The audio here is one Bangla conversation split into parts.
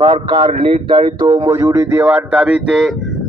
সরকার নির্ধারিত মজুরি দেওয়ার দাবিতে,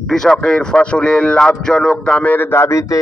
কৃষকের ফসলের লাভজনক দামের দাবিতে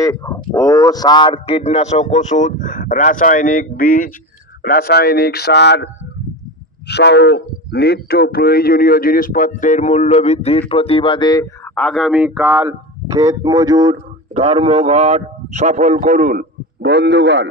ও সার, কীটনাশক, ওষুধ, রাসায়নিক বীজ, রাসায়নিক সার সহ নিত্য প্রয়োজনীয় জিনিসপত্রের মূল্য বৃদ্ধির প্রতিবাদে আগামীকাল ক্ষেত মজুর ধর্মঘট সফল করুন। বন্ধুগণ,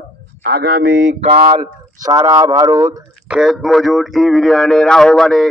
আগামীকাল সারা ভারত ক্ষেত মজুর ইউনিয়নের আহ্বানে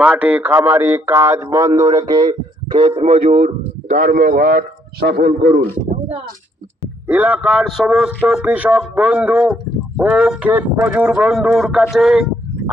মাঠে খামারে কাজ বন্ধ রেখে ক্ষেত মজুর ধর্মঘট সফল করুন। এলাকার সমস্ত কৃষক বন্ধু ও ক্ষেত মজুর বন্ধুর কাছে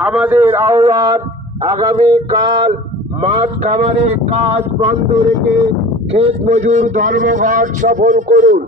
আমাদের আহ্বান, আগামীকাল মাঠ খামারে কাজ বন্ধ রেখে ক্ষেত মজুর ধর্মঘট সফল করুন।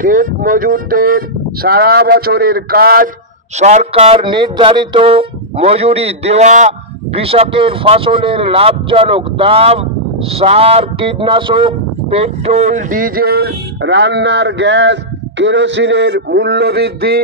ক্ষেত মজুরদের সারা বছরের কাজ, সরকার নির্ধারিত মজুরি দেওয়া, কৃষকের ফসলের লাভজনক দাম, সার, কীটনাশক, পেট্রোল, ডিজেল, রান্নার গ্যাস, কেরোসিনের মূল্য বৃদ্ধি,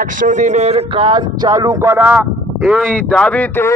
100 দিনের কাজ চালু করা, এই দাবিতে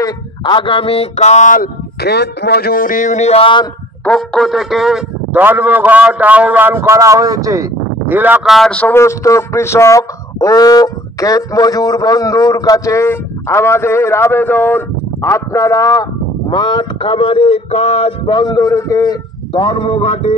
আগামীকাল ক্ষেত মজুর ইউনিয়ন পক্ষ থেকে ধর্মঘট আহ্বান করা হয়েছে। এলাকার সমস্ত কৃষক ও ক্ষেত মজুর বন্ধুর কাছে আমাদের আবেদন, আপনারা মাঠ খামারে কাজ বন্ধ রেখে ধর্মঘটে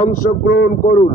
অংশগ্রহণ করুন।